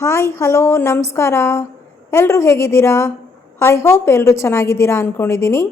Hi hello ನಮಸ್ಕಾರ. ಎಲ್ಲರೂ ಹೇಗಿದ್ದೀರಾ? ಐ ಹೋಪ್ ಎಲ್ಲರೂ ಚೆನ್ನಾಗಿದ್ದೀರಾ ಅಂದ್ಕೊಂಡಿದ್ದೀನಿ.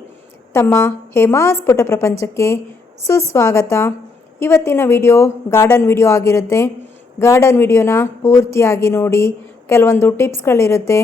ತಮ್ಮ ಹೇಮಾಸ್ ಪುಟ್ಟ ಪ್ರಪಂಚಕ್ಕೆ ಸುಸ್ವಾಗತ. ಇವತ್ತಿನ ವಿಡಿಯೋ ಗಾರ್ಡನ್ ವಿಡಿಯೋ ಆಗಿರುತ್ತೆ. ಗಾರ್ಡನ್ ವಿಡಿಯೋನ ಪೂರ್ತಿಯಾಗಿ ನೋಡಿ, ಕೆಲವೊಂದು ಟಿಪ್ಸ್ಗಳಿರುತ್ತೆ.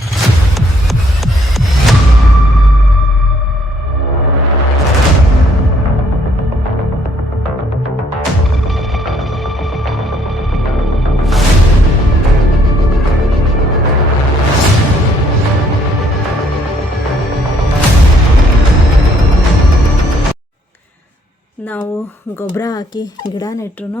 ನಾವು ಗೊಬ್ಬರ ಹಾಕಿ ಗಿಡ ನೆಟ್ರೂ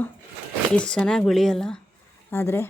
ಎಷ್ಟು ಚೆನ್ನಾಗಿ ಬೆಳೆಯಲ್ಲ. ಆದರೆ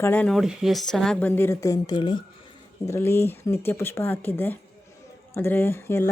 ಕಳೆ ನೋಡಿ ಎಷ್ಟು ಚೆನ್ನಾಗಿ ಬಂದಿರುತ್ತೆ ಅಂಥೇಳಿ ಇದರಲ್ಲಿ ನಿತ್ಯ ಪುಷ್ಪ ಹಾಕಿದ್ದೆ, ಆದರೆ ಎಲ್ಲ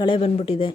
ಕಳೆ ಬಂದ್ಬಿಟ್ಟಿದೆ.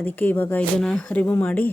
ಅದಕ್ಕೆ ಇವಾಗ ಇದನ್ನು ರಿಮೂವ್ ಮಾಡಿ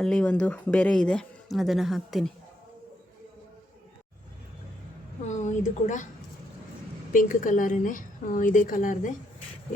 ಅಲ್ಲಿ ಒಂದು ಬೇರೆ ಇದೆ, ಅದನ್ನು ಹಾಕ್ತೀನಿ. ಇದು ಕೂಡ ಪಿಂಕ್ ಕಲರೇ, ಇದೇ ಕಲರ್ದೆ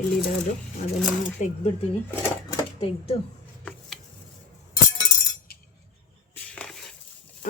ಎಲ್ಲಿದೆ ಅದನ್ನು ತೆಗೆದ್ಬಿಡ್ತೀನಿ. ತೆಗೆದು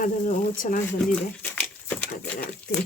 ಅದನ್ನು ಚೆನ್ನಾಗಿ ಬಂದಿದೆ, ಅದನ್ನು ಹಾಕ್ತೀನಿ.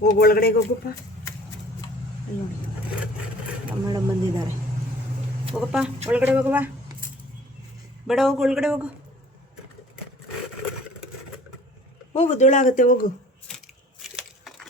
ಹೋಗು, ಒಳಗಡೆ ಹೋಗಪ್ಪ. ಅಲ್ಲಿ ನೋಡಿ ನಮ್ಮ ಮೇಡಮ್ ಬಂದಿದ್ದಾರೆ. ಹೋಗಪ್ಪ, ಒಳಗಡೆ ಹೋಗವ್ವ. ಬೇಡ, ಹೋಗು, ಒಳಗಡೆ ಹೋಗು. ಹೋಗು, ಧೂಳಾಗುತ್ತೆ, ಹೋಗು.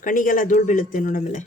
ಕಣ್ಣಿಗೆಲ್ಲ ಧೂಳು ಬೀಳುತ್ತೆ ನೋಡಮೇಲೆ.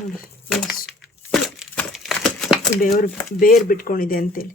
ನೋಡಿ ಎಷ್ಟು ಬೇರು ಬಿಟ್ಕೊಂಡಿದೆ ಅಂತೇಳಿ,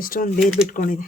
ಎಷ್ಟೊಂದು ಬೇರು ಬಿಟ್ಕೊಂಡಿದೆ.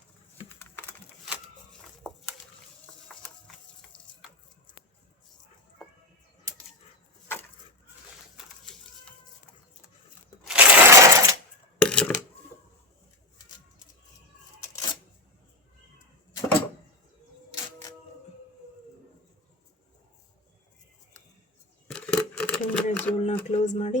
ಜೋಳನ್ನ ಕ್ಲೋಸ್ ಮಾಡಿ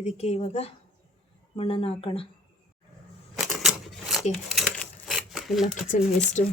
ಇದಕ್ಕೆ ಇವಾಗ ಮಣ್ಣನ್ನು ಹಾಕೋಣ. ಎಲ್ಲ ಕಿಚನ್ ವೇಸ್ಟು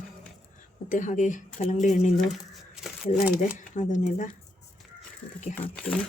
ಮತ್ತು ಹಾಗೆ ಕಲ್ಲಂಗಡಿ ಹಣ್ಣಿಂದು ಎಲ್ಲ ಇದೆ, ಅದನ್ನೆಲ್ಲ ಇದಕ್ಕೆ ಹಾಕ್ತೀನಿ.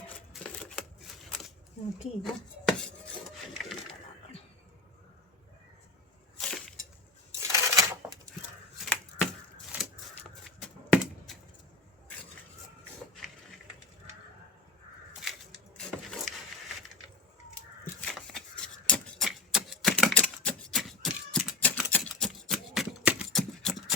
ಹಾಕಿ ಈಗ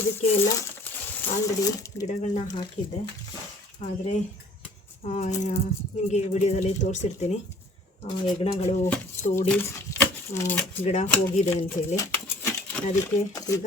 ಇದಕ್ಕೆ ಎಲ್ಲ ಆಲ್ರೆಡಿ ಗಿಡಗಳನ್ನ ಹಾಕಿದ್ದೆ, ಆದರೆ ನಿಮಗೆ ವಿಡಿಯೋದಲ್ಲಿ ತೋರಿಸಿರ್ತೀನಿ ಹೆಗ್ಣಗಳು ತೋಡಿ ಗಿಡ ಹೋಗಿದೆ ಅಂಥೇಳಿ. ಅದಕ್ಕೆ ಈಗ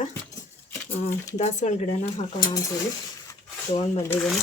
ದಾಸವಾಳ ಗಿಡನ ಹಾಕೋಣ ಅಂತೇಳಿ ತೊಗೊಂಡು ಬಂದಿದ್ದೀನಿ.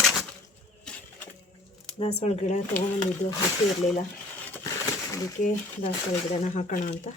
ದಾಸವಾಳ ಗಿಡ ತೊಗೊಂಬಂದಿದ್ದು ಹಸಿ ಇರಲಿಲ್ಲ, ಅದಕ್ಕೆ ದಾಸವಾಳ ಗಿಡನ ಹಾಕೋಣ ಅಂತ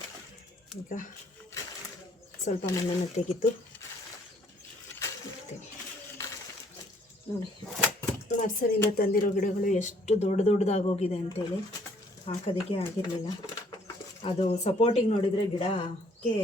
ಈಗ ಸ್ವಲ್ಪ ಮಣ್ಣನ್ನು ತೆಗೆದು ನೋಡಿ. ನರ್ಸರಿಯಿಂದ ತಂದಿರೋ ಗಿಡಗಳು ಎಷ್ಟು ದೊಡ್ಡದಾಗೋಗಿದೆ ಅಂತೇಳಿ ಹಾಕೋದಕ್ಕೆ ಆಗಿರಲಿಲ್ಲ. ಅದು ಸಪೋರ್ಟಿಗೆ ನೋಡಿದರೆ ಗಿಡಕ್ಕೆ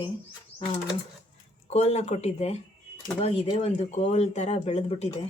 ಕೋಲನ್ನ ಕೊಟ್ಟಿದ್ದೆ, ಇವಾಗ ಇದೇ ಒಂದು ಕೋಲ್ ಥರ ಬೆಳೆದ್ಬಿಟ್ಟಿದೆ.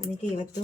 ಅದಕ್ಕೆ ಇವತ್ತು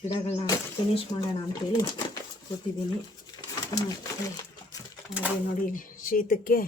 ಗಿಡಗಳನ್ನ ಫಿನಿಷ್ ಮಾಡೋಣ ಅಂಥೇಳಿ ಕೂತಿದ್ದೀನಿ. ಮತ್ತು ಹಾಗೆ ನೋಡಿ, ಶೀತಕ್ಕೆ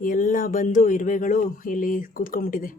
ಎಲ್ಲ ಬಂದು ಇರುವೆಗಳು ಇಲ್ಲಿ ಕೂತ್ಕೊಂಡ್ಬಿಟ್ಟಿದೆ,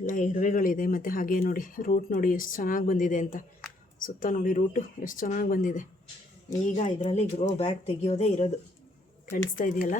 ಎಲ್ಲ ಇರುವೆಗಳಿದೆ. ಮತ್ತು ಹಾಗೆ ನೋಡಿ ರೂಟ್ ನೋಡಿ ಎಷ್ಟು ಚೆನ್ನಾಗಿ ಬಂದಿದೆ ಅಂತ, ಸುತ್ತ ನೋಡಿ ರೂಟು ಎಷ್ಟು ಚೆನ್ನಾಗಿ ಬಂದಿದೆ. ಈಗ ಇದರಲ್ಲಿ ಗ್ರೋ ಬ್ಯಾಗ್ ತೆಗಿಯೋದೇ ಇರೋದು, ಕಾಣಿಸ್ತಾ ಇದೆಯಲ್ಲ,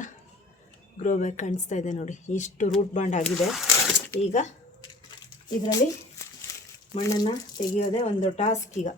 ಗ್ರೋ ಬ್ಯಾಗ್ ಕಾಣಿಸ್ತಾ ಇದೆ ನೋಡಿ, ಇಷ್ಟು ರೂಟ್ ಬಾಂಡ್ ಆಗಿದೆ. ಈಗ ಇದರಲ್ಲಿ ಮಣ್ಣನ್ನು ತೆಗಿಯೋದೇ ಒಂದು ಟಾಸ್ಕ್. ಈಗ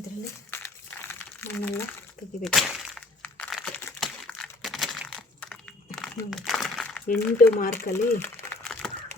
ಇದರಲ್ಲಿ ಮಣ್ಣೆಲ್ಲ ತೆಗಿಬೇಕು. 8 ಮಾರ್ಕಲ್ಲಿ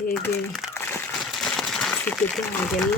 ಹೇಗೆ ಸಿಕ್ಕುತ್ತೆ ಹಾಗೆಲ್ಲ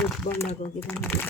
ರೂಟ್ ಬಾಂಡ್ ಆಗೋಗಿದೆ ನೋಡಿ.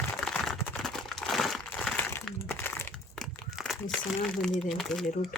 ಎಷ್ಟು ಚೆನ್ನಾಗಿ ಬಂದಿದೆ ಅಂತೇಳಿ ರೂಟ್.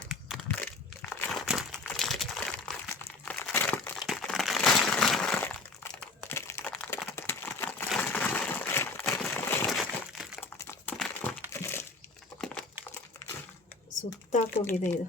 ಸುತ್ತಾಕೋಗಿದೆ ಇದು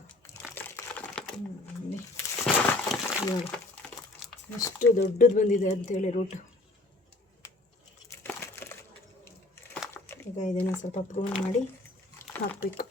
ನೋಡಿ, ಎಷ್ಟು ದೊಡ್ಡದು ಬಂದಿದೆ ಅಂತೇಳಿ ರೂಟು. ಈಗ ಇದನ್ನು ಸ್ವಲ್ಪ ಪ್ರೂನ್ ಮಾಡಿ ಹಾಕಬೇಕು.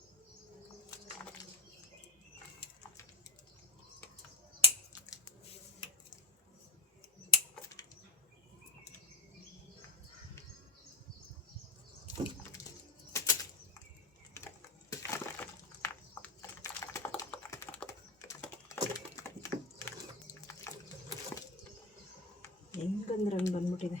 ಹೆಂಗಂದ್ರೆ ಹಂಗೆ ಬಂದ್ಬಿಟ್ಟಿದೆ.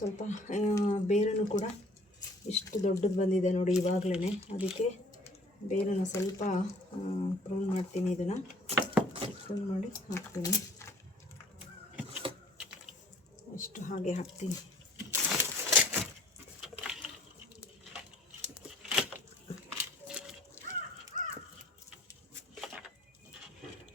ಸ್ವಲ್ಪ ಬೇರನ್ನು ಕೂಡ ಇಷ್ಟು ದೊಡ್ಡದು ಬಂದಿದೆ ನೋಡಿ ಇವಾಗಲೇ. ಅದಕ್ಕೆ ಬೇರನ್ನು ಸ್ವಲ್ಪ ಪ್ರೂನ್ ಮಾಡ್ತೀನಿ, ಇದನ್ನು ಪ್ರೂನ್ ಮಾಡಿ ಹಾಕ್ತೀನಿ. ಅಷ್ಟು ಹಾಗೆ ಹಾಕ್ತೀನಿ.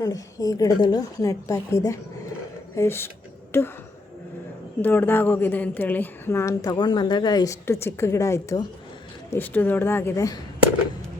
ನೋಡಿ ಈ ಗಿಡದಲ್ಲೂ ನೆಟ್ ಪ್ಯಾಕ್ ಇದೆ. ಎಷ್ಟು ದೊಡ್ಡದಾಗೋಗಿದೆ ಅಂಥೇಳಿ. ನಾನು ತೊಗೊಂಡು ಬಂದಾಗ ಇಷ್ಟು ಚಿಕ್ಕ ಗಿಡ ಇತ್ತು, ಇಷ್ಟು ದೊಡ್ಡದಾಗಿದೆ.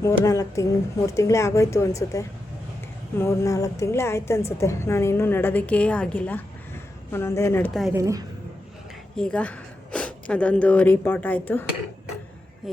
3 ತಿಂಗಳೇ ಆಗೋಯ್ತು ಅನಿಸುತ್ತೆ. 3-4 ತಿಂಗಳೇ ಆಯ್ತು ಅನಿಸುತ್ತೆ. ನಾನು ಇನ್ನೂ ನೆಡೋದಕ್ಕೇ ಆಗಿಲ್ಲ, ಒಂದೊಂದೇ ನೆಡ್ತಾ ಇದ್ದೀನಿ. ಈಗ ಅದೊಂದು ರೀಪಾಟ್ ಆಯಿತು.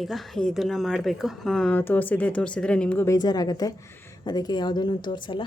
ಈಗ ಇದನ್ನು ಮಾಡಬೇಕು. ತೋರಿಸಿದ್ರೆ ನಿಮಗೂ ಬೇಜಾರಾಗುತ್ತೆ, ಅದಕ್ಕೆ ಯಾವುದೂ ತೋರಿಸಲ್ಲ.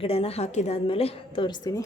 ಗಿಡನ ಹಾಕಿದಾದಮೇಲೆ ತೋರಿಸ್ತೀನಿ.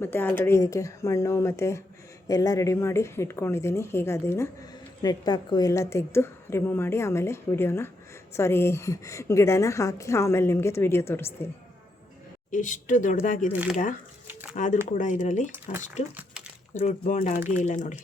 ಮತ್ತು ಆಲ್ರೆಡಿ ಇದಕ್ಕೆ ಮಣ್ಣು ಮತ್ತು ಎಲ್ಲ ರೆಡಿ ಮಾಡಿ ಇಟ್ಕೊಂಡಿದ್ದೀನಿ. ಈಗ ಅದನ್ನು ನೆಟ್ ಪ್ಯಾಕು ಎಲ್ಲ ತೆಗೆದು ರಿಮೂವ್ ಮಾಡಿ ಆಮೇಲೆ ಗಿಡನ ಹಾಕಿ ಆಮೇಲೆ ನಿಮಗೆ ವಿಡಿಯೋ ತೋರಿಸ್ತೀನಿ. ಎಷ್ಟು ದೊಡ್ಡದಾಗಿದೆ ಗಿಡ, ಆದರೂ ಕೂಡ ಇದರಲ್ಲಿ ಅಷ್ಟು ರೂಟ್ ಬೌಂಡ್ ಆಗೇ ಇಲ್ಲ ನೋಡಿ.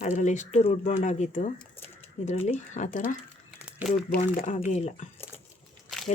ಅದರಲ್ಲಿ ಎಷ್ಟು ರೂಟ್ ಬೌಂಡ್ ಆಗಿತ್ತು, ಇದರಲ್ಲಿ ಆ ಥರ ರೂಟ್ ಬೌಂಡ್ ಆಗೇ ಇಲ್ಲ.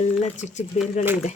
ಎಲ್ಲ ಚಿಕ್ಕ ಚಿಕ್ಕ ಬೇರುಗಳೇ ಇದೆ.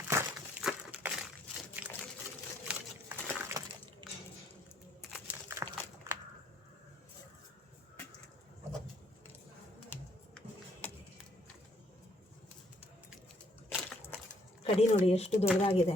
ಕಡಿ ನೋಡಿ ಎಷ್ಟು ದೊಡ್ಡದಾಗಿದೆ.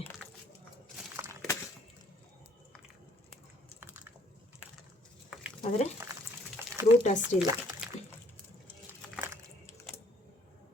ಆದರೆ ರೂಟ್ ಅಷ್ಟಿಲ್ಲ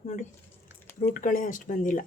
ನೋಡಿ, ರೂಟ್ಗಳೇ ಅಷ್ಟು ಬಂದಿಲ್ಲ.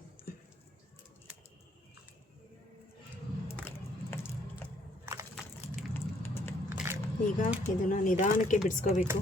ಈಗ ಇದನ್ನು ನಿಧಾನಕ್ಕೆ ಬಿಡಿಸ್ಕೋಬೇಕು,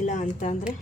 ಇಲ್ಲ ಅಂತ ಅಂದರೆ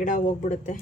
ಗಿಡ ಹೋಗ್ಬಿಡುತ್ತೆ.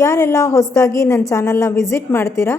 ಯಾರೆಲ್ಲ ಹೊಸದಾಗಿ ನನ್ನ ಚಾನಲ್ನ ವಿಸಿಟ್ ಮಾಡ್ತೀರಾ,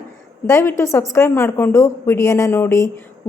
ದಯವಿಟ್ಟು ಸಬ್ಸ್ಕ್ರೈಬ್ ಮಾಡಿಕೊಂಡು ವಿಡಿಯೋನ ನೋಡಿ.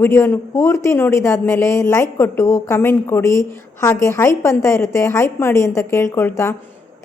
ವಿಡಿಯೋನ ಪೂರ್ತಿ ನೋಡಿದಾದಮೇಲೆ ಲೈಕ್ ಕೊಟ್ಟು ಕಮೆಂಟ್ ಕೊಡಿ. ಹಾಗೆ ಹೈಪ್ ಅಂತ ಇರುತ್ತೆ, ಹೈಪ್ ಮಾಡಿ ಅಂತ ಕೇಳ್ಕೊಳ್ತಾ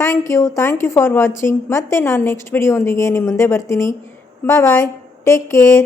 ಥ್ಯಾಂಕ್ ಯು ಫಾರ್ ವಾಚಿಂಗ್. ಮತ್ತೆ ನಾನು ನೆಕ್ಸ್ಟ್ ವಿಡಿಯೋ ಒಂದಿಗೆ ನಿಮ್ಮ ಮುಂದೆ ಬರ್ತೀನಿ. ಬಾಯ್, ಟೇಕ್ ಕೇರ್.